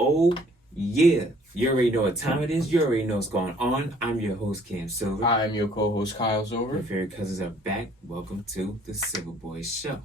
Oh, yeah. You already know what time it is. You already know what's going on. I'm your host, Cam Silver. I'm your co-host, Kyle Silver. Your favorite cousins are back. Welcome to the Silver Boys Show.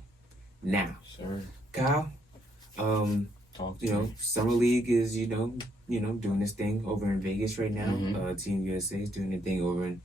Now, Sir. Kyle, Summer League is, doing this thing over in Vegas right now. Mm-hmm. Team USA is doing their thing over in,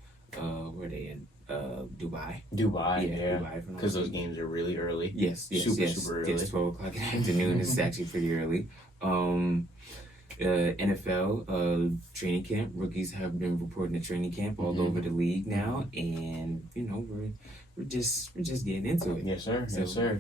where they in? Dubai. Dubai, yeah. Dubai. Because those games are really early. Yes. Super early. Yes, 12 o'clock in the afternoon. It's actually pretty early. NFL training camp. Rookies have been reporting to training camp all over the league now, and we're just getting into it. Yes, sir.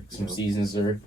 Some seasons are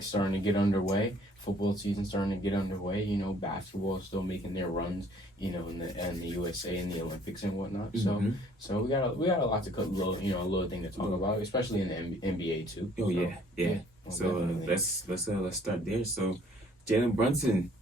starting to get underway. Football season starting to get underway. Basketball is still making their runs. In the USA and the Olympics and whatnot. Mm-hmm. So we got a lot to a little thing to talk about, especially in the NBA too. Oh so, yeah. So let's start there. So Jalen Brunson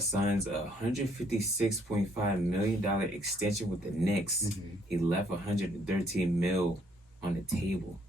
signs a $156.5 million extension with the Knicks. Mm-hmm. He left $113 million on the table.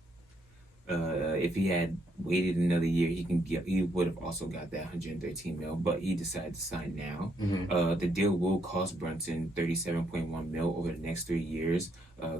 If he had waited another year, he would have also got that $113 million, but he decided to sign now. Mm-hmm. The deal will cost Brunson $37.1 million over the next 3 years.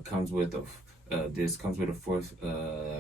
Comes with a fourth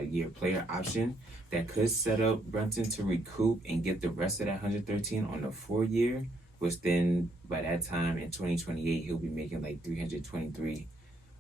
year player option that could set up Brunson to recoup and get the rest of that $113 on the 4 year, which then by that time in 2028 he'll be making like $323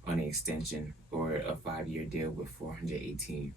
on the extension, or a 5-year deal with $418.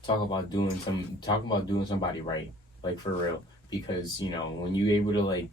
Talk about doing somebody right, like for real. Because when you able to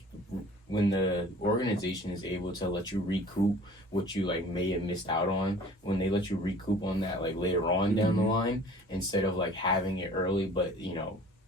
when the organization is able to let you recoup what you may have missed out on, when they let you recoup on that later on down the line, instead of having it early. But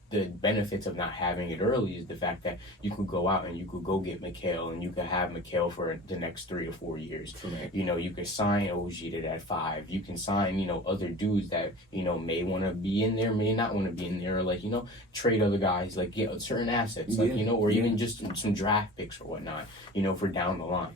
the benefits of not having it early is the fact that you could go out and you could go get Mikal, and you could have Mikal for the next 3 to 4 years. Correct. You could sign OG to that 5. You can sign, other dudes that, may want to be in there, may not want to be in there, or trade other guys, get certain assets, or even just some draft picks or whatnot, for down the line.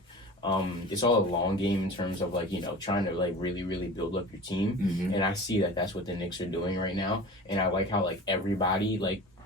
It's all a long game in terms of trying to really, really build up your team. Mm-hmm. And I see that that's what the Knicks are doing right now. And I like how everybody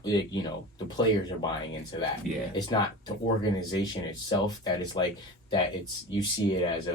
the players are buying into that. Yeah. It's not the organization itself that is you see it as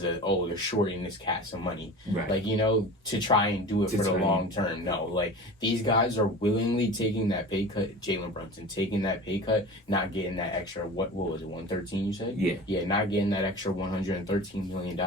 they're shorting this cat some money. Right. To try and do it for the long term. No, these guys are willingly taking that pay cut. Jalen Brunson taking that pay cut, not getting that extra, what was it, 113 you said? Yeah. Yeah, not getting that extra $113 million.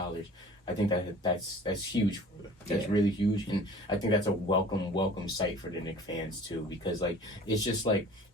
I think that's huge for them. That's really huge, and I think that's a welcome sight for the Knicks fans too, because it's just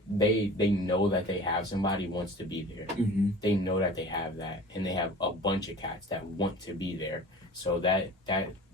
they know that they have somebody who wants to be there. Mm-hmm. They know that they have that, and they have a bunch of cats that want to be there. So that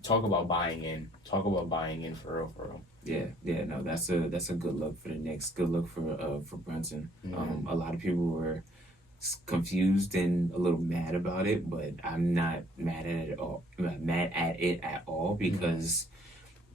talk about buying in for real. Yeah, no, that's a good look for the Knicks. Good look for Brunson. Mm-hmm. A lot of people were confused and a little mad about it, but I'm not mad at it at all, because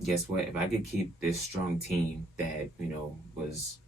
guess what? If I could keep this strong team that was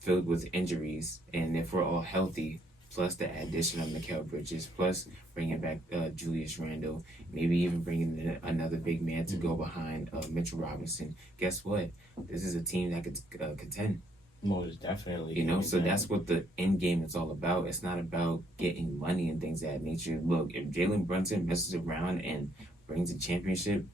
filled with injuries, and if we're all healthy, plus the addition of Mikal Bridges, plus bringing back Julius Randle, maybe even bringing in another big man to go behind Mitchell Robinson, guess what? This is a team that could contend. Most definitely. So that's what the end game is all about. It's not about getting money and things of that nature. Look, if Jalen Brunson messes around and brings a championship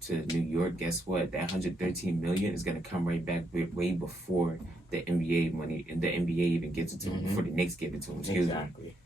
to New York, guess what? That $113 million is going to come right back way before the NBA money, and the NBA even gets it to him, before the Knicks give it to him. Exactly.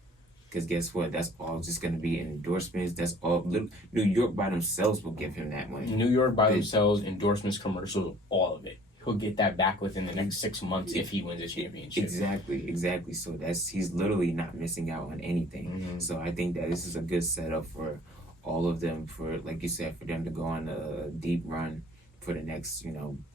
Because guess what? That's all just going to be endorsements. That's all. New York by themselves will give him that money. New York by themselves, endorsements, commercials, all of it. He'll get that back within the next 6 months if he wins a championship. Exactly. So he's literally not missing out on anything. Mm-hmm. So I think that this is a good setup for all of them, for, like you said, for them to go on a deep run for the next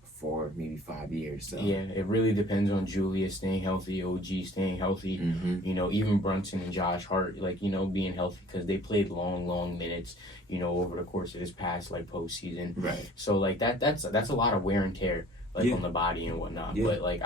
4, maybe 5 years. So yeah, it really depends on Julius staying healthy, OG staying healthy. Mm-hmm. Even Brunson and Josh Hart, being healthy, because they played long minutes, over the course of this past postseason. Right. So that's a lot of wear and tear. On the body and whatnot. Yeah. But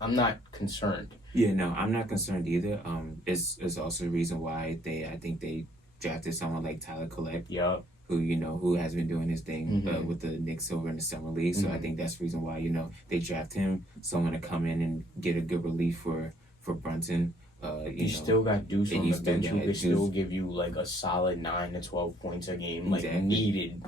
I'm not concerned. Yeah, no, I'm not concerned either. It's also the reason why I think they drafted someone like Tyler Collette. Yup. who has been doing his thing with the Knicks over in the summer league. So I think that's the reason why they draft him, someone to come in and get a good relief for Brunson. You still got Deuce on the bench who could still give you like a solid 9 to 12 points a game, like needed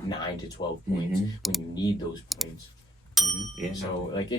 9 to 12 points when you need those points. Yeah, so like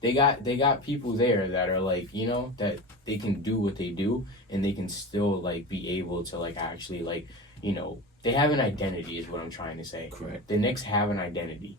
they got people there that are like that they can do what they do and they can still like be able to like actually like they have an identity is what I'm trying to say. Correct. The Knicks have an identity.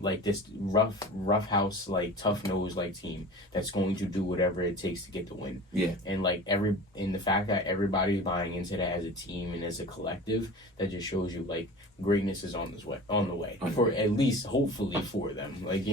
Like this rough house, like tough nose like team that's going to do whatever it takes to get the win. Yeah. And like the fact that everybody's buying into that as a team and as a collective, that just shows you like greatness is on the way for at least hopefully for them. Like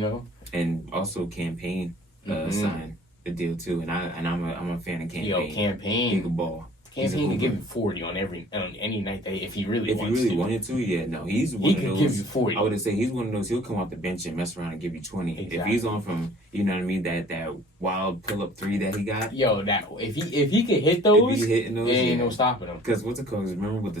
And also Campaign signed the deal too, and I'm a fan of Campaign. Yo, Campaign. He can ball. Campaign could give you 40 on any night if he really wanted to. Yeah, no, he's one he of could those. Give you 40. I would say he's one of those. He'll come off the bench and mess around and give you 20. Exactly. If he's on from, you know what I mean, that wild pull up 3 that he got. Yo, that if he could hit those, if he hitting those, ain't no stopping him. Because what's it called? Remember with the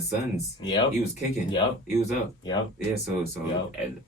Suns? Yep. He was kicking. Yep. He was up. Yep. Yeah. So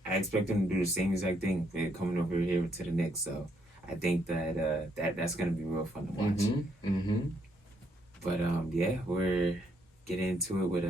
I expect him to do the same exact thing coming over here to the Knicks. So I think that's gonna be real fun to watch. But yeah, we're getting into it with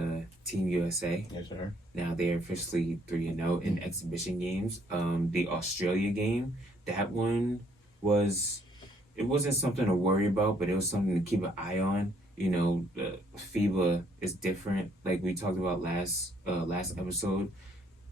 Team USA. Yes, sir. Now they're officially 3-0 in exhibition games. The Australia game, that one it wasn't something to worry about, but it was something to keep an eye on. FIBA is different, like we talked about last episode.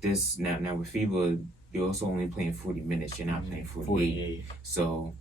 This now with FIBA, you're also only playing 40 minutes. You're not playing 48. So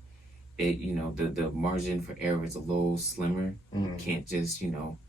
the margin for error is a little slimmer. You can't just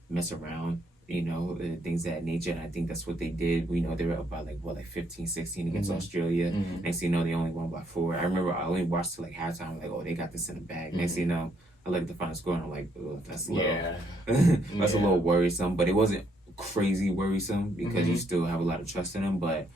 mess around, things of that nature. And I think that's what they did. We know they were up by like 15, 16 against Australia. Next thing you know, they only won by 4. I remember I only watched till like halftime. I'm like, oh, they got this in the bag. Next thing you know, I look at the final score and I'm like, oh, that's a little, that's a little worrisome. But it wasn't crazy worrisome because you still have a lot of trust in them. But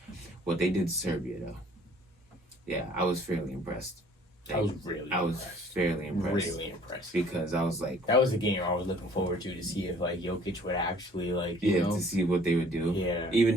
what they did to Serbia, though, yeah, I was fairly impressed. I was fairly impressed. Really impressed. Because I was like... That was a game I was looking forward to see if, like, Jokic would actually, like, to see what they would do. Yeah. Even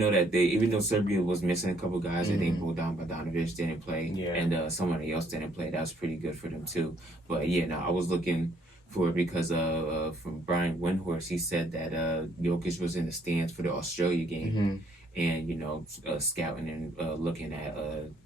though Serbia was missing a couple guys, I think Bojan Bogdanovic didn't play. Yeah. And somebody else didn't play. That was pretty good for them, too. But, yeah, no, I was looking for it because from Brian Windhorst, he said that Jokic was in the stands for the Australia game. And, scouting and looking at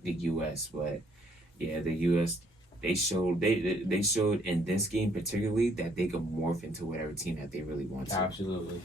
the U.S. But, yeah, the U.S., they showed in this game particularly that they could morph into whatever team that they really want to. Absolutely.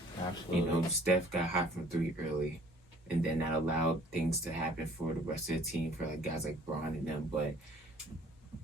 Steph got hot from 3 early, and then that allowed things to happen for the rest of the team, for like guys like Bron and them. But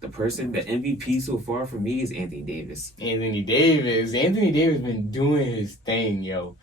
the MVP so far for me is Anthony Davis. Anthony Davis been doing his thing, yo.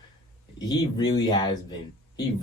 He really has been. Like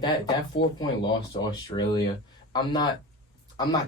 that 4-point loss to Australia, I'm not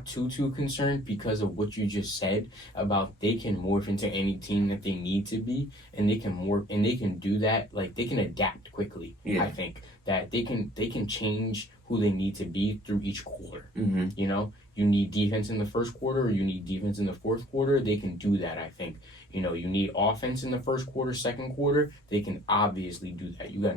too concerned because of what you just said about they can morph into any team that they need to be, and they can morph and they can do that, like they can adapt quickly. Yeah. I think that they can change who they need to be through each quarter. You need defense in the first quarter or you need defense in the fourth quarter, they can do that. I think you need offense in the first quarter, second quarter, they can obviously do that. You got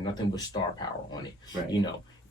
nothing but star power on it. Right.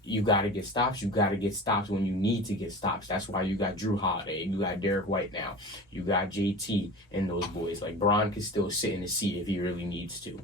You got to get stops. You got to get stops when you need to get stops. That's why you got Drew Holiday. You got Derek White now. You got JT and those boys. Like, Bron could still sit in the seat if he really needs to.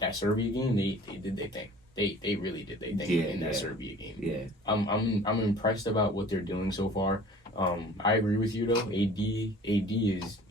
That Serbia game, they did their thing. They really did their thing in that Serbia game. Yeah. I'm impressed about what they're doing so far. I agree with you though. AD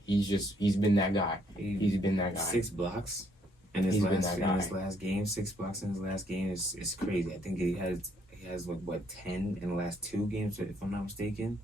he's been that guy. He's been that guy. 6 blocks. In his last game, 6 blocks in his last game is crazy. I think he has 10 in the last 2 games, if I'm not mistaken.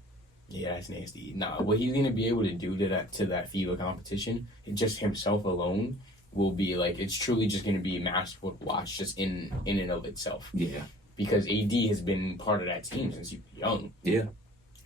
Yeah, that's nasty. Nah, what he's gonna be able to do to that FIBA competition, just himself alone, will be like, it's truly just gonna be masterful to watch, just in and of itself. Yeah. Because AD has been part of that team since he was young. Yeah.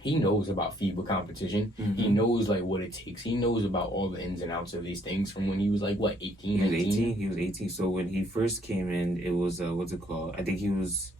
He knows about FIBA competition. He knows, like, what it takes. He knows about all the ins and outs of these things from when he was, like, 18, 19? He was 18. So when he first came in, it was, what's it called? I think he was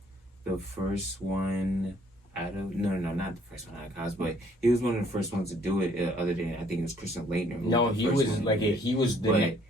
the first one. not the first one out of college, but he was one of the first ones to do it. Other than I think it was Christian Laettner. No, he was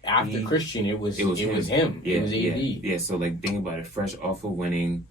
after Christian. It was him. Yeah, it was AD. Yeah. So like, think about it. Fresh off of winning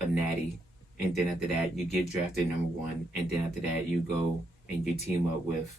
a natty, and then after that you get drafted number 1, and then after that you go and you team up with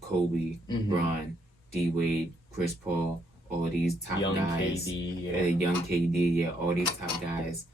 Kobe, Bron, D Wade, Chris Paul, all these top young guys, KD, young KD, all these top guys,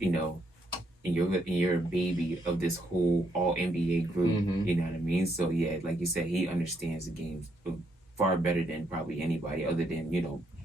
and you're a baby of this whole all NBA group. You know what I mean? So yeah, like you said, he understands the game far better than probably anybody other than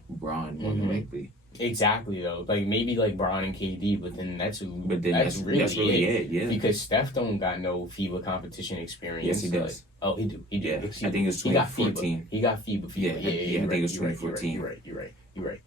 Bron more than likely. Exactly though, like maybe like Bron and KD, but then that's really it. Yeah. Because Steph don't got no FIBA competition experience. Yes, he does. Oh, he do. Yeah, I think it was 2014. He got FIBA. Yeah, I think it was 2014. You're right.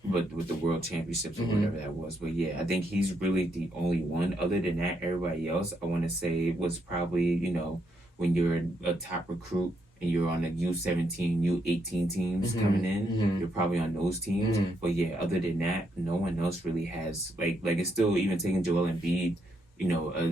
But with the World Championships or whatever that was. But yeah, I think he's really the only one. Other than that, everybody else, I want to say, was probably, when you're a top recruit and you're on the U17, U18 teams coming in, you're probably on those teams. But yeah, other than that, no one else really has, like it's still even taking Joel Embiid,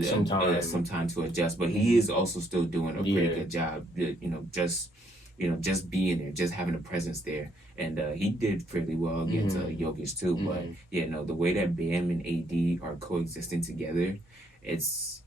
some time to adjust. But he is also still doing a pretty good job, just being there, just having a presence there. And he did fairly well against Jokic too. But yeah, no, the way that Bam and AD are coexisting together, that's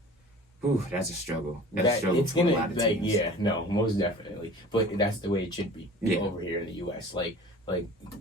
a struggle. That's a struggle for a lot of teams. Yeah, no, most definitely. But that's the way it should be over here in the U.S. Like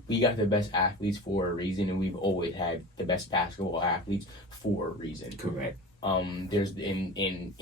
we got the best athletes for a reason, and we've always had the best basketball athletes for a reason. Correct. There's I'm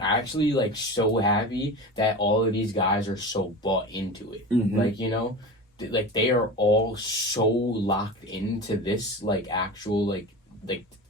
actually like so happy that all of these guys are so bought into it. Like they are all so locked into this actual like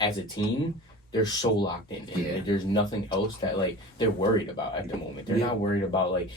as a team. They're so locked in. And there's nothing else that they're worried about at the moment. They're not worried about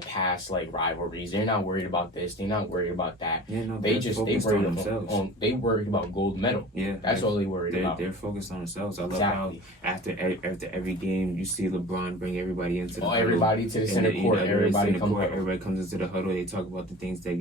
past rivalries. They're not worried about this. They're not worried about that. Yeah, no, they worried about gold medal. Yeah, that's all they worried about. They're focused on themselves. I love how after every game you see LeBron bring everybody into the huddle. Everybody to the center court. Everybody comes into the huddle. They talk about the things that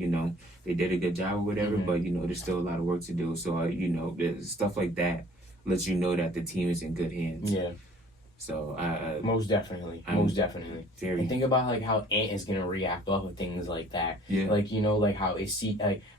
they did a good job or whatever. But there's still a lot of work to do. So stuff like that lets you know that the team is in good hands. Yeah. So most definitely. And think about how Ant is gonna react off of things like that. Yeah.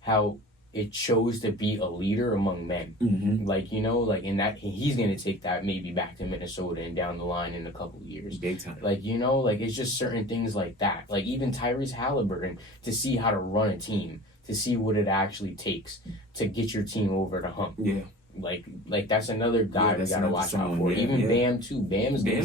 How it chose to be a leader among men. And that he's gonna take that maybe back to Minnesota and down the line in a couple of years. Big time. It's just certain things like that. Even Tyrese Halliburton, to see how to run a team, to see what it actually takes to get your team over the hump. Yeah. That's another guy we gotta watch out for. Bam too. Bam is gonna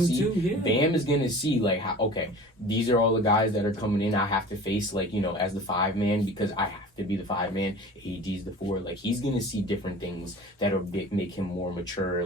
see how these are all the guys that are coming in. I have to face as the 5-man because I have to be the 5-man. AD's the 4. He's gonna see different things that'll make him more mature.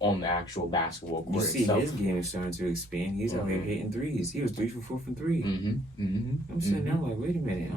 On the actual basketball court. You see, his game is starting to expand. He's out here hitting threes. He was 3 for 4 from 3. I'm sitting there wait a minute.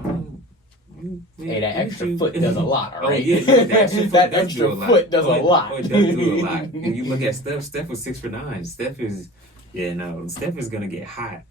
Hey, that extra foot does a lot, all right? Oh, yeah, that extra foot does a lot. It does do a lot. And you look at Steph was 6 for 9. Steph is gonna get hot.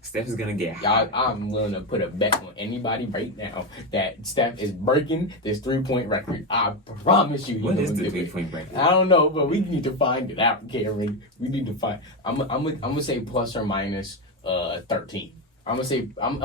Steph is gonna get hot. I'm willing to put a bet on anybody right now that Steph is breaking this 3-point record. I promise you. What is the 3-point record? I don't know, but we need to find it out, Cameron. We need to find. I'm gonna say plus or minus 13. I'm gonna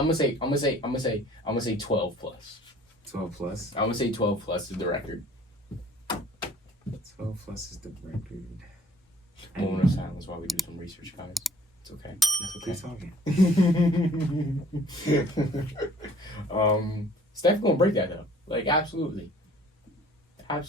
say 12 plus. 12 plus. I'm gonna say 12 plus is the record. 12 plus is the record. Moment of silence while we do some research, guys. It's okay. That's okay. Steph gonna break that though. Absolutely. I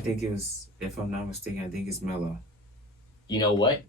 think it was, if I'm not mistaken, I think it's Melo. You know what?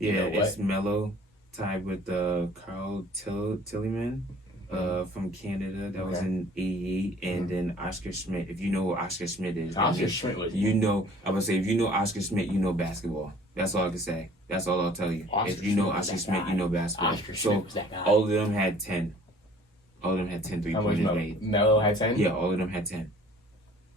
Yeah, it's Melo tied with Carl Tillman from Canada. That was in 88. And then Oscar Schmidt. If you know who Oscar Schmidt is. Oscar Schmidt was... I would say if you know Oscar Schmidt, you know basketball. That's all I can say. That's all I'll tell you. If you know Oscar Schmidt, you know basketball. So all of them had 10. All of them had 10 3-pointers made. Melo had 10? Yeah, all of them had 10.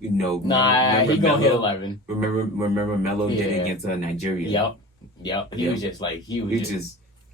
He gonna hit 11. Remember Melo did it against Nigeria. Yep. He was just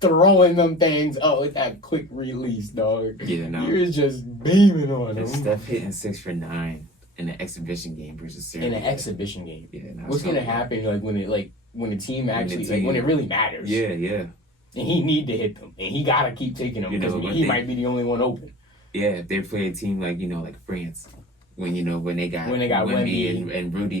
throwing them things with that quick release, dog. Yeah, no. He was just beaming on them. Steph hitting 6 for 9 in an exhibition game versus Serbia. In an exhibition game. Yeah. What's gonna happen when it when the team actually like when it really matters. Yeah. And he need to hit them, and he gotta keep taking them because he might be the only one open. Yeah, if they play a team like France, when they got Wemby and Rudy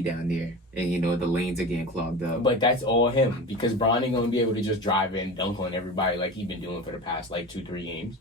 down there, and the lanes are getting clogged up. But that's all him because Bron ain't gonna be able to just drive in, dunk on everybody like he's been doing for the past 2-3 games.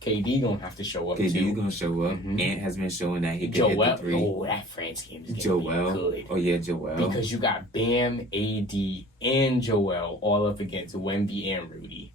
KD gonna have to show up too. KD gonna show up. Ant has been showing that he can hit the three. Oh, that France game is gonna be good. Oh yeah, Joel. Because you got Bam, AD, and Joel all up against Wemby and Rudy.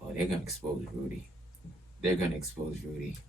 Oh, they're gonna expose Rudy.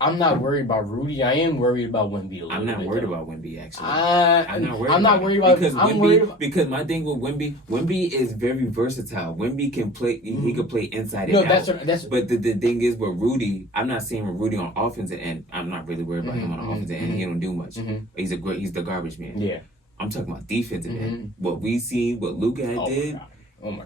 I'm not worried about Rudy. I am worried about Wemby a little bit. I'm not worried about Wemby, actually. I'm not worried about because my thing with Wemby is very versatile. Wemby can play. He could play inside and out. But the thing is with Rudy, I'm not saying with Rudy on offensive end. I'm not really worried about him on offensive end. He don't do much. He's the garbage man. Yeah. I'm talking about defensive end. What we see, what Luka did. Oh my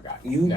God! You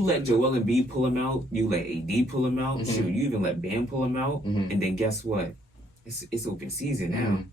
let Joel Embiid pull him out. You let AD pull him out. Shoot, you even let Bam pull him out. And then guess what? It's open season now.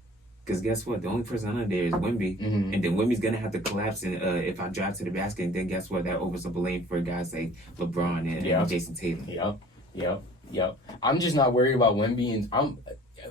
Because guess what? The only person under there is Wemby. And then Wemby's gonna have to collapse. And if I drive to the basket, and then guess what? That opens up a lane for guys like LeBron and Jason Tatum. Yep. I'm just not worried about Wemby, and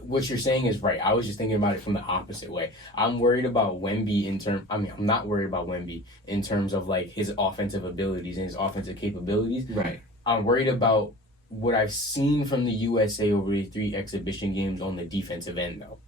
what you're saying is right. I was just thinking about it from the opposite way. I'm worried about Wemby I'm not worried about Wemby in terms of his offensive abilities and his offensive capabilities. Right. I'm worried about what I've seen from the USA over the 3 exhibition games on the defensive end, though.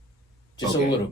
Just a little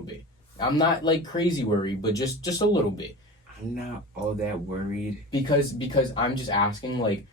bit. I'm not crazy worried, but just a little bit. I'm not all that worried because I'm just asking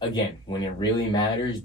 again, when it really matters,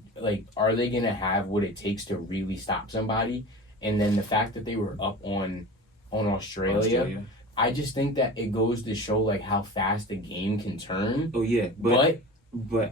are they going to have what it takes to really stop somebody? And then the fact that they were up on Australia, I just think that it goes to show, how fast the game can turn. Oh, yeah. But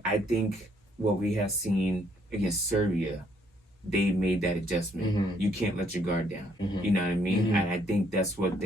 I think what we have seen against Serbia, they made that adjustment. You can't let your guard down. You know what I mean? And I think that's what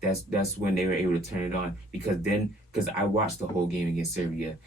that's when they were able to turn it on. Because I watched the whole game against Serbia.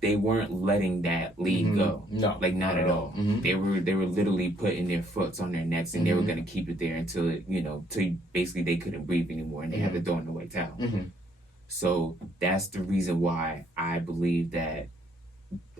They weren't letting that lead go. No. Not at all. They were literally putting their foots on their necks and they were going to keep it there until till basically they couldn't breathe anymore and they had to throw in the white towel. So that's the reason why I believe that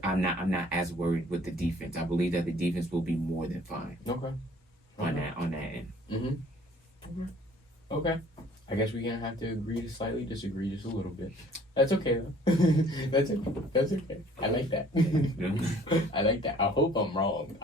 I'm not as worried with the defense. I believe that the defense will be more than fine. Okay. On that end. Okay. I guess we're gonna have to agree to slightly disagree just a little bit. That's okay though. That's okay. I like that. I like that. I hope I'm wrong.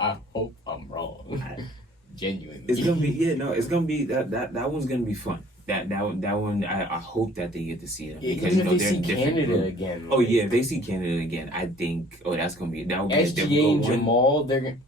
Genuinely. It's gonna be it's gonna be that one's gonna be fun. That one I hope that they get to see them because if they see Canada again. Oh yeah, if they see Canada again, I think that would be SGA and Jamal. They're gonna.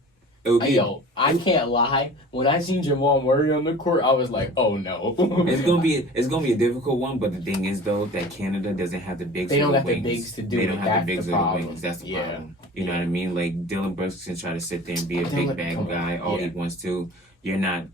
I can't lie. When I seen Jamal Murray on the court, I was like, "Oh no!" It's gonna be a difficult one. But the thing is, though, that Canada doesn't have the bigs. They don't have the bigs to do it. They don't have the bigs or the problem. wings. That's the problem. You know what I mean? Dylan Brunson try to sit there and be a big bag guy. All he wants to. You're not.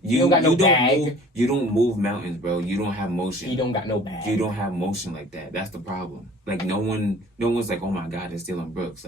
You don't move mountains, bro. You don't have motion. He don't got no bag. You don't have motion like that. That's the problem. No one's like, oh my God, it's Dylan Brooks.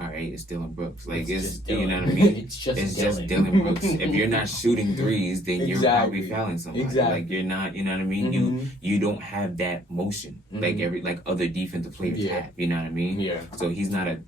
All right, it's Dylan Brooks. It's you know what I mean? It's just Dylan Brooks. If you're not shooting threes, then you're probably fouling somebody. Exactly. You're not. You know what I mean? You don't have that motion like other defensive players have. You know what I mean? Yeah. So he's not a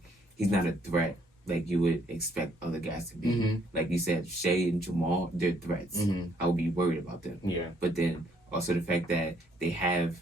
threat like you would expect other guys to be. Like you said, Shea and Jamal, they're threats. I would be worried about them. Yeah. But then also the fact that they have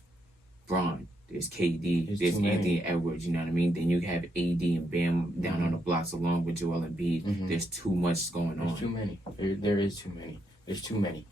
Bron. There's KD, there's Anthony Edwards, you know what I mean? Then you have AD and Bam down on the blocks along with Joel Embiid. There's too much going on. There's too many. There is too many. There's too many.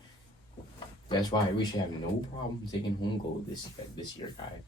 That's why we should have no problem taking home gold this year, guys.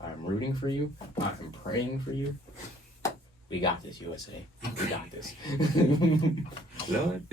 I'm rooting for you. I'm praying for you. We got this, USA. We got this. Lord.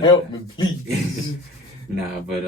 Help me, please. Nah, but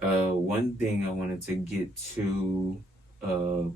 one thing I wanted to get to,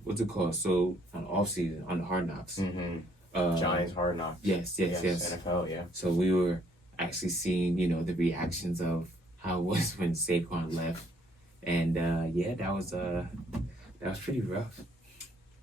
what's it called? So on off season, on the Hard Knocks. Giants Hard Knocks. Yes. NFL, yeah. So we were actually seeing, the reactions of how it was when Saquon left, and that was pretty rough.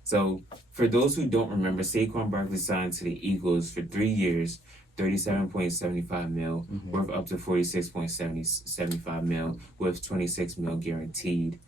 So for those who don't remember, Saquon Barkley signed to the Eagles for 3 years, $37.75 mil, worth up to $46.75 mil, with $26 mil guaranteed.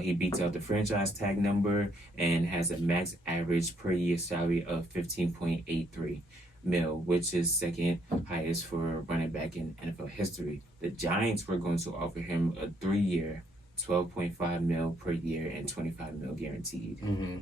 He beats out the franchise tag number and has a max average per year salary of $15.83 mil, which is second highest for a running back in NFL history. The Giants were going to offer him a 3-year, $12.5 mil per year and $25 mil guaranteed.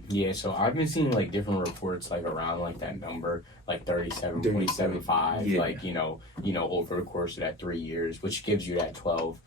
Yeah, so I've been seeing like different reports like around like that number, like 37.75, yeah. like you know over the course of that 3 years, which gives you that 12,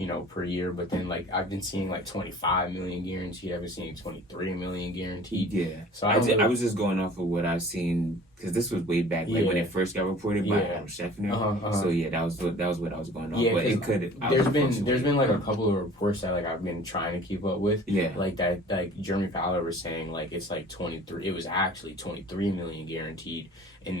per year. But then like I've been seeing like 25 million guaranteed. I've been seeing 23 million guaranteed. Yeah. So I was just going off of what I've seen, because this was way back when it first got reported by Adam Scheffner. So yeah, that was what I was going off. Yeah, but it could. There's been like a couple of reports that like I've been trying to keep up with. Yeah. Like that, like Jeremy Fowler was saying, like it's like 23. It was actually 23 million guaranteed, and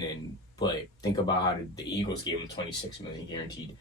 then but think about how the Eagles gave him 26 million guaranteed.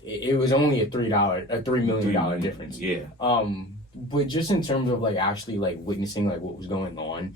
It was only a $3 million difference. Yeah. But just in terms of like actually like witnessing like what was going on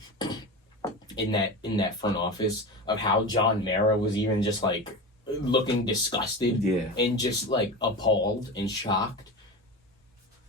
in that front office, of how John Mara was even just like looking disgusted and just like appalled and shocked.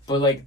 But like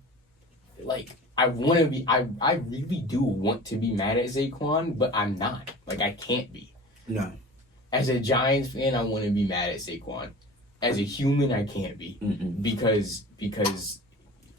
I want to be, I really do want to be mad at Saquon, but I'm not. Like I can't be. No. As a Giants fan, I want to be mad at Saquon. As a human, I can't be. Because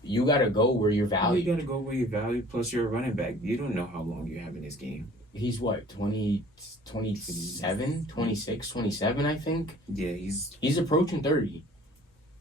you got to go where you're valued. You got to go where you're valued, plus you're a running back. You don't know how long you have in this game. He's what, 27, 26, 27, I think? Yeah, he's approaching 30.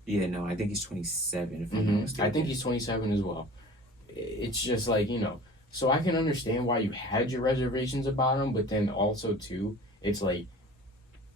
Yeah, no, I think he's 27, if I'm not mistaken. I think he's 27 as well. It's just like, so I can understand why you had your reservations about him, but then also, too, it's like,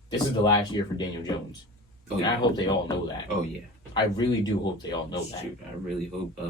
this is the last year for Daniel Jones. And I hope they all know that. Oh, yeah. I really do hope they all know that. I really hope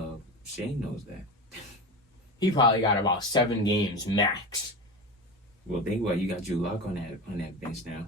Shane knows that. He probably got about 7 games max. Well, think about it. You got Drew Lock on that bench now,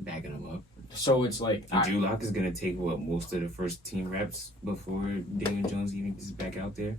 backing him up. So it's like Drew Lock is gonna take most of the first team reps before Daniel Jones even gets back out there.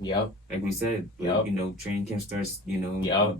Yep. Like we said, training camp starts. Yep.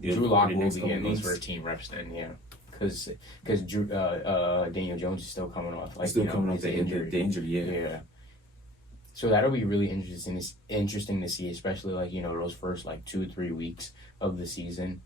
Drew Lock will be getting those first team reps then, yeah. Because Daniel Jones is still coming off the injury, yeah. So that'll be really interesting to see, especially like those first like 2-3 weeks of the season.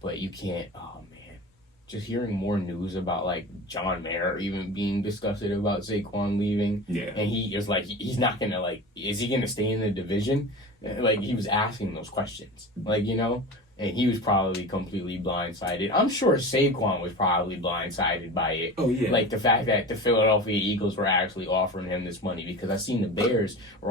But you can't. Oh man, just hearing more news about like John Mayer even being disgusted about Saquon leaving. Yeah, and he is like he's not gonna like. Is he gonna stay in the division? Like he was asking those questions, And he was probably completely blindsided. I'm sure Saquon was probably blindsided by it. Oh, yeah. Like the fact that the Philadelphia Eagles were actually offering him this money, because I've seen the Bears were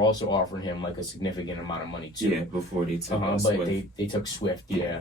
also offering him like a significant amount of money too. Yeah, before they took but Swift. they took Swift, yeah.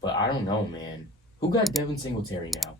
But I don't know, man. Who got Devin Singletary now?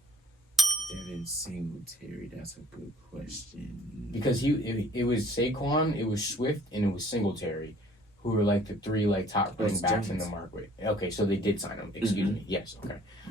Devin Singletary, that's a good question. Because it was Saquon, it was Swift, and it was Singletary, who were like the 3 like top running backs in the market. Okay, so they did sign him. Excuse me. Yes.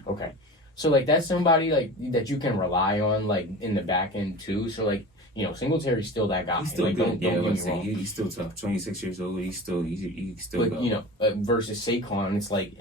Okay. So like that's somebody like that you can rely on like in the back end too. So like Singletary's still that guy. He's still like good. Don't get me wrong. He's still tough. 26 years old. He's still. But go. Versus Saquon, it's like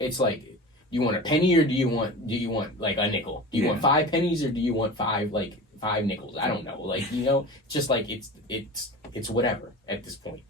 it's like. You want a penny or do you want like a nickel? Do you want 5 pennies or do you want 5 nickels? I don't know. Like just like it's whatever at this point.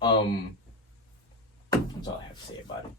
That's all I have to say about it.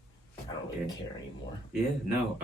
I don't really care anymore. Yeah, no.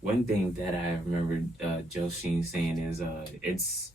One thing that I remember Joe Sheen saying is it's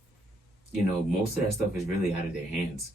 most of that stuff is really out of their hands.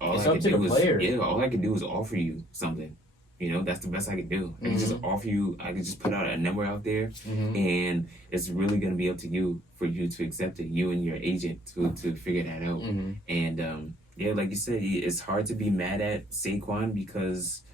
It's up to the player. Yeah, all I can do is offer you something. That's the best I could do. I can just offer you. I can just put out a number out there, and it's really gonna be up to you for you to accept it. You and your agent to figure that out. And like you said, it's hard to be mad at Saquon because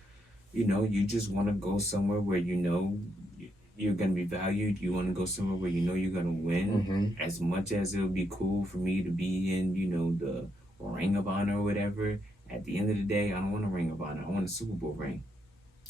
you just want to go somewhere where you're gonna be valued. You want to go somewhere where you're gonna win. As much as it'll be cool for me to be in the Ring of Honor or whatever. At the end of the day, I don't want a Ring of Honor. I want a Super Bowl ring.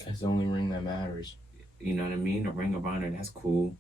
That's the only ring that matters. You know what I mean? The Ring of Honor, that's cool.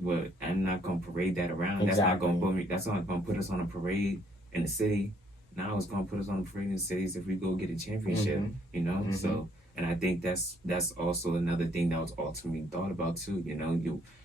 But I'm not gonna parade that around. Exactly. That's not gonna put us on a parade in the city. Now it's gonna put us on a parade in the cities if we go get a championship. So And I think that's also another thing that was ultimately thought about too.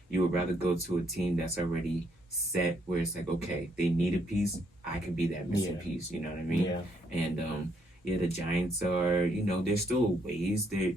You would rather go to a team that's already set where it's like, okay, they need a piece, I can be that missing piece. You know what I mean? Yeah. And yeah, the Giants are, there's still ways. They're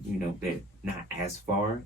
not as far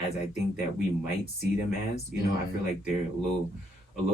as I think that we might see them as. I feel like they're a little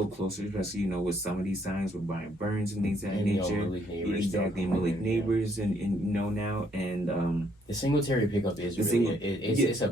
closer, especially, with some of these signs with Brian Burns and things of that nature. Exactly, Malik Neighbors and now and the Singletary pickup is really it's a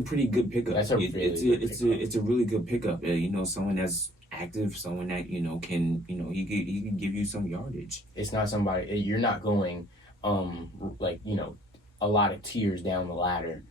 pretty good pickup. That's a really good pickup. It's a really good pickup. Someone that's active, someone that can he can give you some yardage. It's not somebody you're not going a lot of tiers down the ladder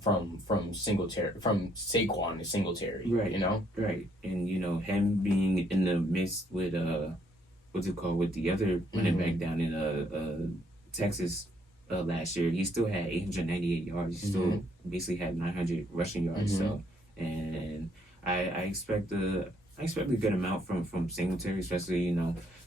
from Saquon to Singletary, right? Right, and him being in the midst with what's it called, with the other running back down in Texas last year, he still had 898 yards. He still basically had 900 rushing yards. So, and I expect a good amount from Singletary, especially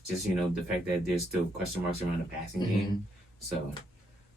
just the fact that there's still question marks around the passing game. So.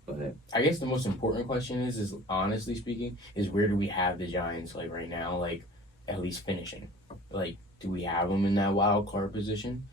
But I guess the most important question is honestly speaking, is where do we have the Giants right now, at least finishing? Do we have them in that wild card position?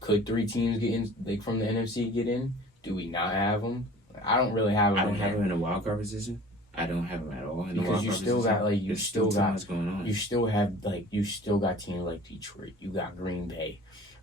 Could 3 teams get in, from the NFC get in? Do we not have them? I don't really have them. I don't have them in a wild card position. I don't have them at all in the because wild card you still position. got you There's still too got much going on. You still have you still got teams like Detroit. You got Green Bay,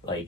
I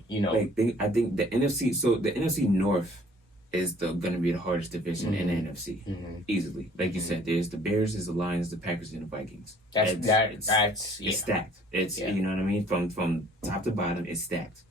think the NFC. So the NFC North is going to be the hardest division in the NFC, easily. Like you said, there's the Bears, there's the Lions, the Packers, and the Vikings. It's stacked. It's you know what I mean. From top to bottom, it's stacked.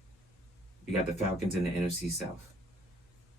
You got the Falcons in the NFC South.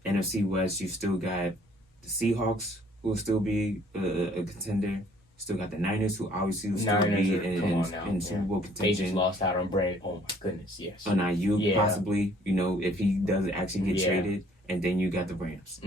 NFC West, you still got the Seahawks, who will still be a contender. Still got the Niners, who obviously will still be in Super Bowl contention. They just lost out on Brandon. Oh my goodness, yes. On Ayuk, possibly. If he does actually get traded. And then you got the Rams.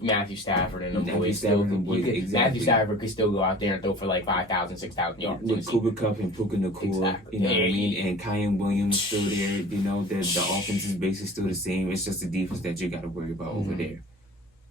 Matthew Stafford and them boys. Exactly. Matthew Stafford could still go out there and throw for 5,000, 6,000 yards. With Cooper Kupp and Puka Nacua, exactly. What I mean? And Kyron Williams still there. The offense is basically still the same. It's just the defense that you got to worry about over there.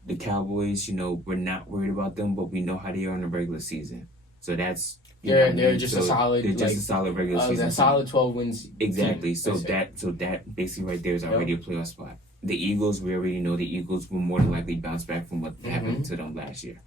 The Cowboys, we're not worried about them, but we know how they are in the regular season. So that's... They're just a solid... They're just a solid regular season. A solid 12 wins. Exactly. So that basically right there is already a playoff spot. The Eagles, we already know the Eagles will more than likely bounce back from what happened to them last year.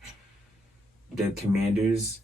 The Commanders,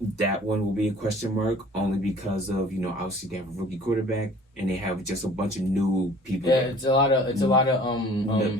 that one will be a question mark only because of, obviously they have a rookie quarterback and they have just a bunch of new people. Yeah, it's a lot of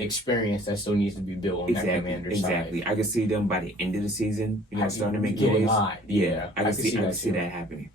experience that still needs to be built on that Commanders side. Exactly. I can see them by the end of the season, starting to make noise. Yeah, I can see that happening.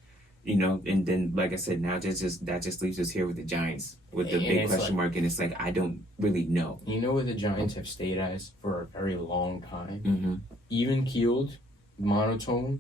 And then, like I said, now that just leaves us here with the Giants with the big question mark, and it's like I don't really know. You know where the Giants have stayed as for a very long time, even keeled, monotone,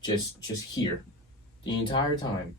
just here, the entire time.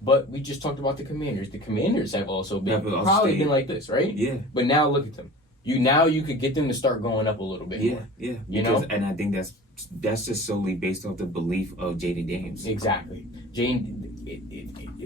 But we just talked about the Commanders. The Commanders have also been been like this, right? Yeah. But now look at them. You could get them to start going up a little bit. Yeah. And I think that's just solely based off the belief of Jaden Daniels. Exactly.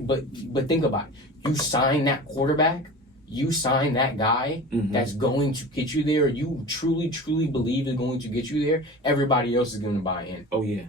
But think about it. You sign that quarterback, you sign that guy that's going to get you there, you truly, truly believe is going to get you there, everybody else is going to buy in. Oh, yeah.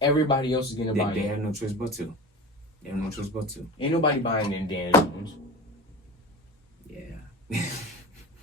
Everybody else is going to buy in. They have no choice but to. Ain't nobody buying in Dan Jones. Yeah.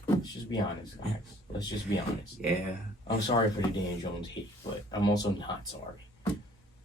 Let's just be honest, guys. Let's just be honest. Yeah. I'm sorry for the Dan Jones hate, but I'm also not sorry.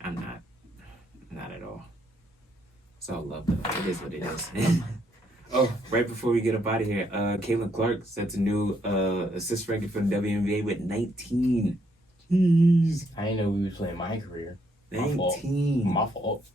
I'm not. Not at all. It's all love, though. It is what it is. Oh, right before we get up out of here, Caitlin Clark sets a new assist record for the WNBA with 19. Jeez. I didn't know we was playing my career. 19. My fault.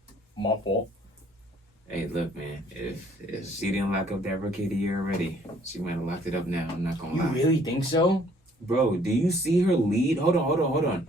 Hey, look, man. If she didn't lock up that rookie of the year already, she might have locked it up now. I'm not gonna lie. You really think so? Bro, do you see her lead? Hold on.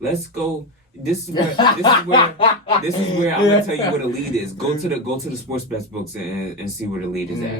Let's go. This is where I'm gonna tell you where the lead is. Go to the sports bets books and see where the lead is at.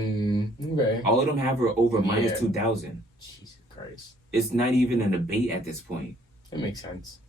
Okay. All of them have her over minus 2,000. Jesus Christ. It's not even a debate at this point. It makes sense.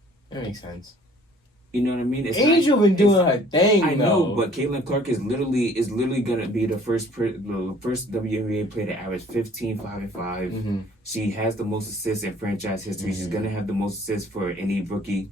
You know what I mean? It's Angel been doing her thing. I know, though. but Caitlin Clark is literally gonna be the first WNBA player to average 15, 5, and 5. Mm-hmm. She has the most assists in franchise history. She's gonna have the most assists for any rookie.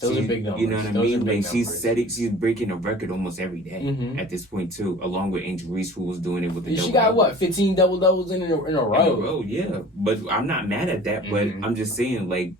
Those are big numbers. You know what I Those mean? are big Like she's numbers. setting, she's breaking a record almost every day at this point too, along with Angel Reese, who was doing it with the. She got what 15 double doubles in a row. In a row, yeah. But I'm not mad at that. But I'm just saying, like,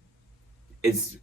it's.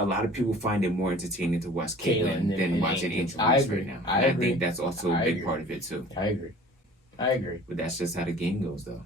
A lot of people find it more entertaining to watch Caitlin than watching Angel Reese right now. I think that's also a big part of it too. I agree. But that's just how the game goes, though.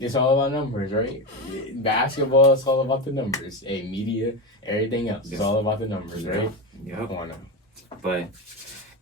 It's all about numbers, right? Basketball, it's all about the numbers. Hey, media, everything else, it's all about the numbers, right? Yep. Come on now. But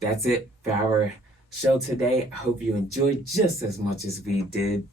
that's it for our show today. I hope you enjoyed just as much as we did.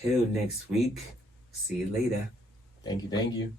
Till next week. See you later. Thank you.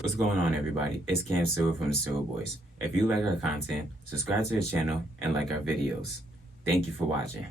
What's going on, everybody? It's Cam Silver from the Silver Boys. If you like our content, subscribe to the channel and like our videos. Thank you for watching.